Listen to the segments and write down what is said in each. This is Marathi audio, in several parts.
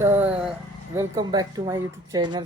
तर welcome back to my YouTube channel.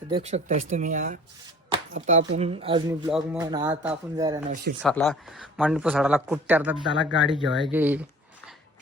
तर देऊ शकतास तुम्ही आता आपण आज मी ब्लॉग म्हणून आता आपण जायला ना शिरसाला मांडपसाडाला कुट्ट्या दादाला गाडी घेवाय गे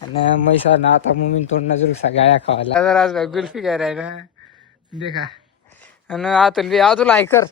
आणि मैसा ना आता मम्मी तोंड नजर सगळ्या खावायला जर आज गुल्फी काय राही ना देखा आणि आतुल हायकर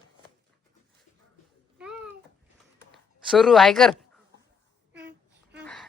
सुरू हायकर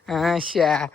अच्छा.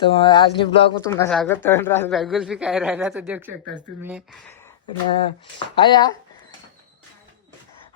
तर मग आज मी ब्लॉग तुम्हाला सांगत राज गुल्फी काय राहिला तर देऊ शकता तुम्ही. हाया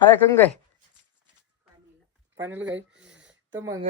हाया कंग काय पाणीला काय तर मग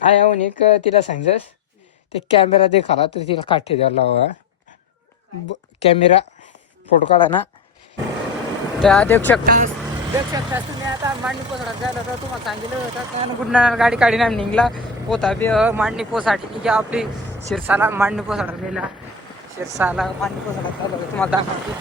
हाया होऊन एक तिला सांगस ते कॅमेरा देखाला तर तिला काठे द्यायला लावा कॅमेरा फोटो काढा ना. त्या देऊ शकता तुम्ही आता मांडणी पोसाडात जायला तर तुम्हाला सांगितलं होतं गुडनाला गाडी काढी ना निघला पोता बी मांडणी पोसाठी निघा आपली शिरसाला मांडणी पोसाडात गेला शिरसाला मांडणी पोसाडात चालू तुम्हाला दाखवतो.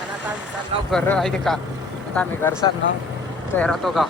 आणि आता आम्ही चाललो घर आहे का आता आम्ही घर चाललो तयार राहतो का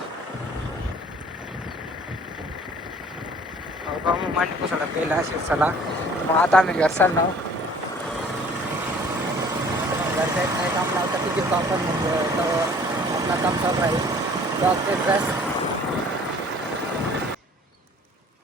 मग मांडणी पोसाडात गेला शिरसाला मग आता आम्ही घर चाललो. घरच्या काय काम लावतात तिथे आपण आपला काम चालू आहे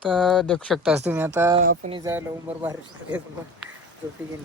तर देऊ शकतास तुम्ही. आता आपण जायला उंबर बाहेर झोपी घेऊन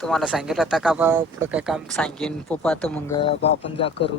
तुम्हाला सांगितलं आता का बा पुढं काय काम सांगेन पप्पा तर मग बा आपण जा करू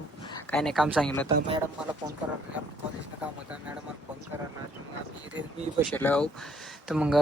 काय नाही काम सांगितलं तर मॅडम मला फोन करा कॉलेजनं काम होता मॅडम मला फोन करा ना तर मग मी बसेल तर मग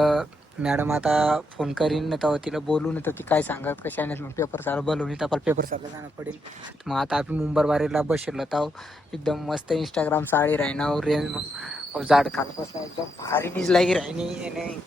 मॅडम आता फोन करीन ना तेव्हा तिला बोलून तर ती काय सांगत कशा नाही मग पेपर चालू बोलवून तर पेपर चालू जाणं पडेल. मग आता आपण मुंबईवारीला बसलो तर एकदम मस्त इंस्टाग्राम साडी राहणार रेंज मग झाड खालपासून एकदम भारी नीज लागी राहिनी नाही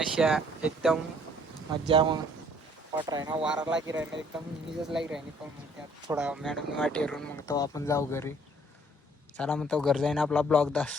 अशा एकदम मज्जा मग वाट राही वारा लागी राहिना एकदम निजच लागी राहिनी. पण मग त्यात थोडा मॅडम वाटेरून मग तो आपण जाऊ घरी चला मग तो घर जाईन आपला ब्लॉग दास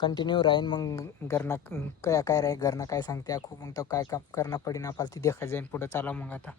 कंटिन्यू राहीन मग घरना काय राही घरना काय सांगते खूप मग तो काय काम करणं पडेन आपल्याला ती देखा जाईन पुढं चला मग आता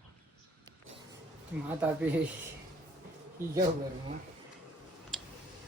घेऊ घर मग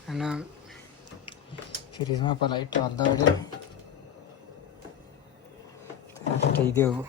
आणि सिरीज में आपला लाईट वाजदा देऊ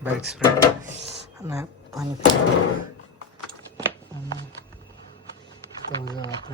बाईक स्प्रेड आणि पाणी आता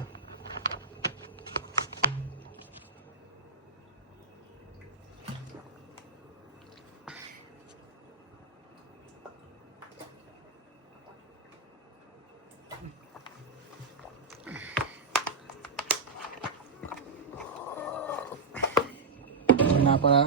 आपल्याला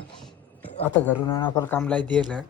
आता घरून आपल्याला कामला दिलं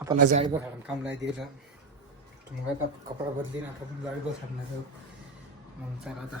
आपल्याला जाळी बसायला कामला दिलं तर मग आता कपडा बदली ना आता जाळी बसणार मग चला आता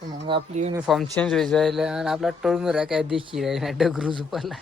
तर मग आपली युनिफॉर्म चेंज होई जायला आणि आपला टोळमुरा काय देखी राहील डगरू झुपाला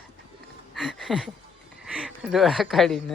डोळा काढीन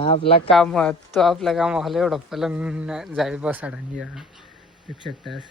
आपला काम तो आपला काम व्हायला एवढं पलंग जाळी बसाडा देऊ शकतास.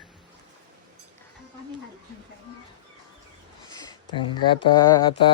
आता आता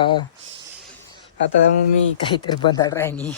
आता मग मी काहीतरी बंदाड राहिनी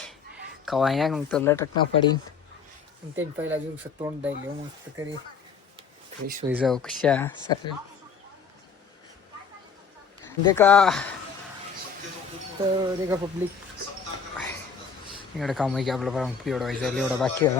कवा या मग तो लटकना पडीन ते पहिला घेऊ तोंड द्यायला मस्त तरी फ्रेश होई जाऊ कशा सर देखा तर देखा पब्लिक इकडे काम आहे की आपलं परत एवढं व्हायचं एवढं बाकी आहे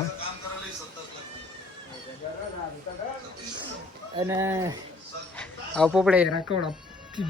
आणि पोपडे ना केवढा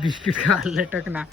बिस्किट खाल्लं टकना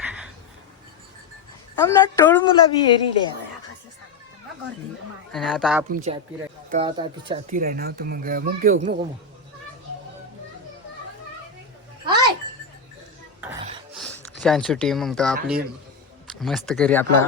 आमना टोळ मुला बी हेरी आणि आता आपण चहा पिराय तर आता ती चहा पिराय ना तर मग घेऊ नको मग छान सुटी मग तर आपली मस्त करी आपला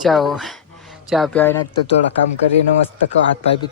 चहा प्याय ना तर थोडा काम करीन मस्त हात पाय पित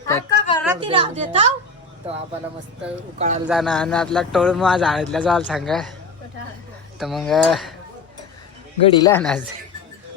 तर आपल्याला मस्त उकाळायला जाणार आणि आपला टोळ माझा हळदला जायला सांगा तर मग गडीला ना आज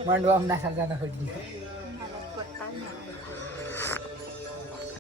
मांडवा नासाला जाणं पडली